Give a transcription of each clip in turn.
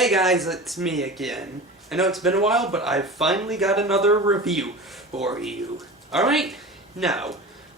Hey guys, it's me again. I know it's been a while, but I've finally got another review for you. Alright, now,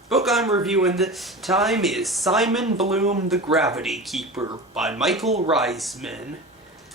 book I'm reviewing this time is Simon Bloom the Gravity Keeper by Michael Reisman.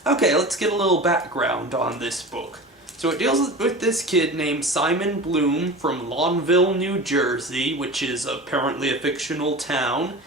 Okay, let's get a little background on this book. So it deals with this kid named Simon Bloom from Lawnville, New Jersey, which is apparently a fictional town.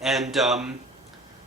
And,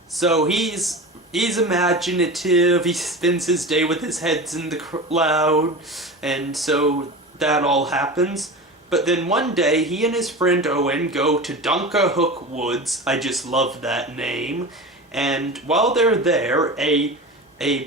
so he's imaginative, he spends his day with his heads in the cloud, and so that all happens. But then one day, he and his friend Owen go to Dunkahook Woods, I just love that name, and while they're there, a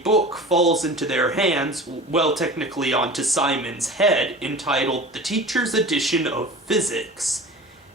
book falls into their hands, well, technically onto Simon's head, entitled The Teacher's Edition of Physics.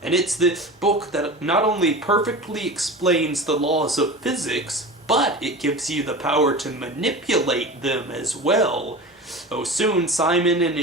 And it's this book that not only perfectly explains the laws of physics, but it gives you the power to manipulate them as well. So soon Simon and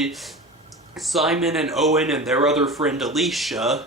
Owen and their other friend Alicia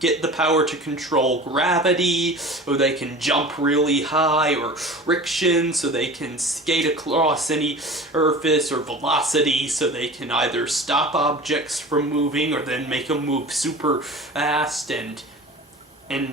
get the power to control gravity, or they can jump really high, or friction, so they can skate across any surface, or velocity, so they can either stop objects from moving, or then make them move super fast, and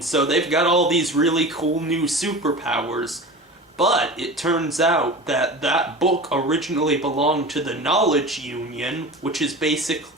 so they've got all these really cool new superpowers. But it turns out that that book originally belonged to the Knowledge Union, which is basically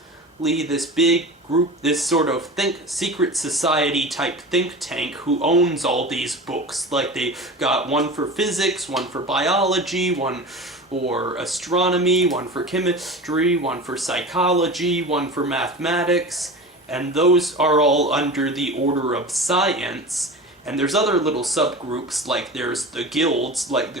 this big group, this sort of secret society type think tank who owns all these books. Like they got one for physics, one for biology, one for astronomy, one for chemistry, one for psychology, one for mathematics, and those are all under the order of science. And there's other little subgroups, like there's the guilds, like the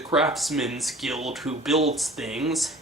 Craftsman's Guild who builds things.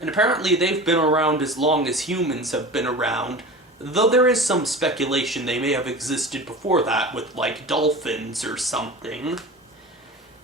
And apparently they've been around as long as humans have been around, though there is some speculation they may have existed before that with, like, dolphins or something.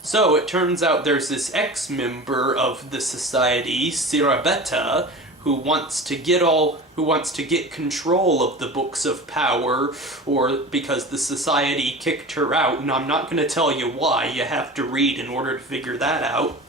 So it turns out there's this ex-member of the society, Sirabetta, who wants to get control of the books of power, or because the society kicked her out, and I'm not going to tell you why, you have to read in order to figure that out.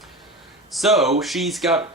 So she's got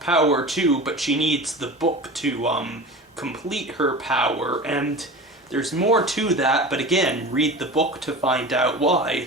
power too, but she needs the book to complete her power, and there's more to that, but again, read the book to find out why.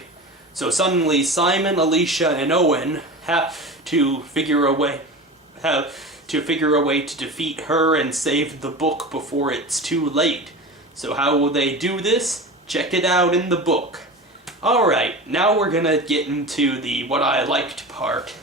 So suddenly Simon, Alicia, and Owen have to figure a way to defeat her and save the book before it's too late. So how will they do this? Check it out in the book. Alright, now we're gonna get into the what I liked part.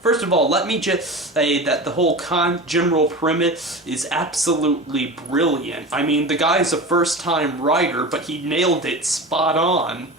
First of all, let me just say that the whole general premise is absolutely brilliant. I mean, the guy's a first-time writer, but he nailed it spot on.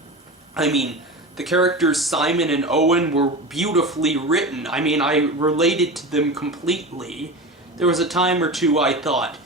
I mean, the characters Simon and Owen were beautifully written. I mean, I related to them completely. There was a time or two I thought,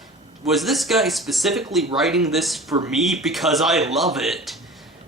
was this guy specifically writing this for me because I love it?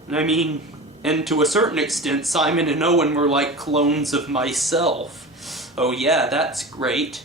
And I mean, and to a certain extent, Simon and Owen were like clones of myself. Oh yeah, that's great.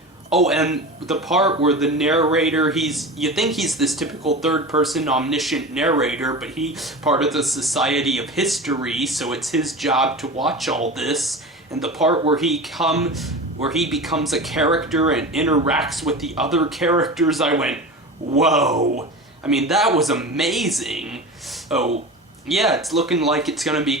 Oh, and the part where the narrator, you think he's this typical third-person omniscient narrator, but he's part of the Society of History, so it's his job to watch all this. And the part where he becomes a character and interacts with the other characters, I went, whoa. I mean, that was amazing. So, yeah, it's looking like it's gonna be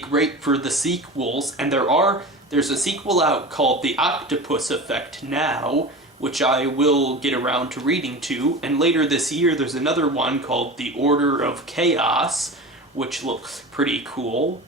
great for the sequels, and there's a sequel out called The Octopus Effect now, which I will get around to reading to, and later this year there's another one called The Order of Chaos, which looks pretty cool.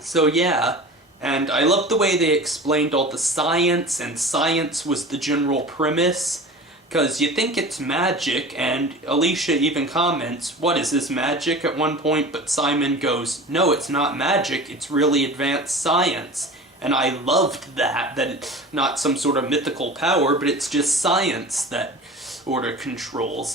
So yeah, and I love the way they explained all the science, and science was the general premise, because you think it's magic, and Alicia even comments, what is this, magic, at one point, but Simon goes, no, it's not magic, it's really advanced science. And I loved that it's not some sort of mythical power, but it's just science that sort of controls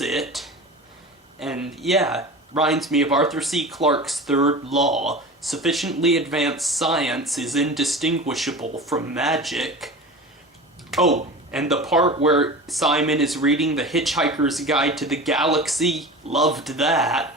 it. And yeah, reminds me of Arthur C. Clarke's third law. Sufficiently advanced science is indistinguishable from magic. Oh, and the part where Simon is reading The Hitchhiker's Guide to the Galaxy, loved that.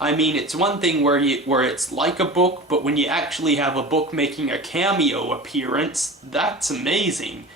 I mean, it's one thing where it's like a book, but when you actually have a book making a cameo appearance, that's amazing.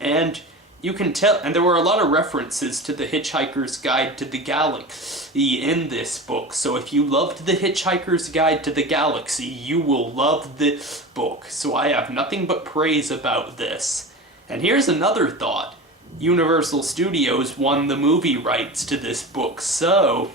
And you can tell, and there were a lot of references to the Hitchhiker's Guide to the Galaxy in this book, so if you loved the Hitchhiker's Guide to the Galaxy, you will love this book. So I have nothing but praise about this. And here's another thought. Universal Studios won the movie rights to this book, so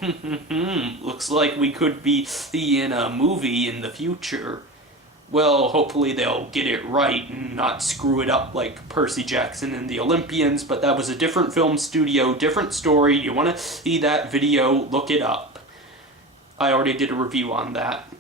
looks like we could be seeing a movie in the future. Well, hopefully they'll get it right and not screw it up like Percy Jackson and the Olympians, but that was a different film studio, different story. You want to see that video, look it up. I already did a review on that.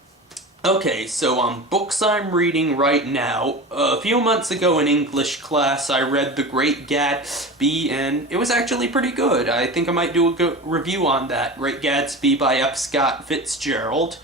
Okay, so books I'm reading right now. A few months ago in English class, I read The Great Gatsby, and it was actually pretty good. I think I might do a good review on that. Great Gatsby by F. Scott Fitzgerald.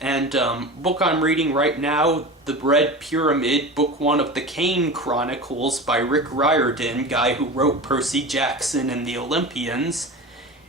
And book I'm reading right now, The Red Pyramid, book 1 of the Kane Chronicles by Rick Riordan, guy who wrote Percy Jackson and the Olympians.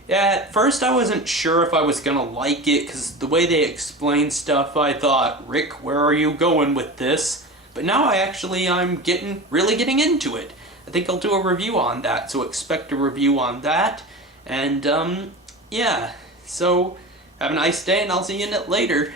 At first I wasn't sure if I was gonna like it, because the way they explain stuff, I thought, Rick, where are you going with this? But now I'm really getting into it. I think I'll do a review on that, so expect a review on that. And, yeah, so have a nice day, and I'll see you in it later.